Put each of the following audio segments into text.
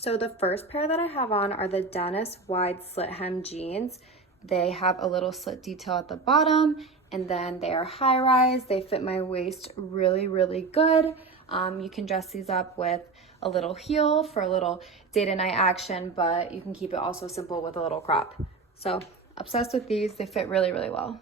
So the first pair that I have on are the Dennis wide slit hem jeans. They have a little slit detail at the bottom, and then they are high rise. They fit my waist really, really good. You can dress these up with a little heel for a little day to night action, but you can keep it also simple with a little crop. So obsessed with these. They fit really, really well.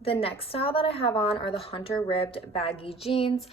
The next style that I have on are the hunter ribbed baggy jeans.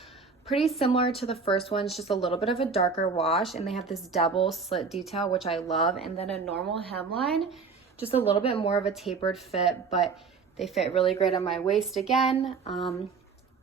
Pretty similar to the first ones, just a little bit of a darker wash, and they have this double slit detail, which I love, and then a normal hemline, just a little bit more of a tapered fit, but they fit really great on my waist again.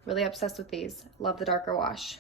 Really obsessed with these. Love the darker wash.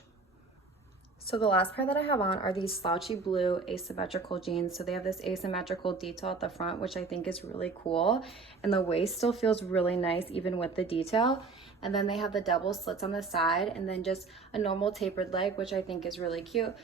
So the last pair that I have on are these slouchy blue asymmetrical jeans. So they have this asymmetrical detail at the front, which I think is really cool. And the waist still feels really nice even with the detail. And then they have the double slits on the side and then just a normal tapered leg, which I think is really cute.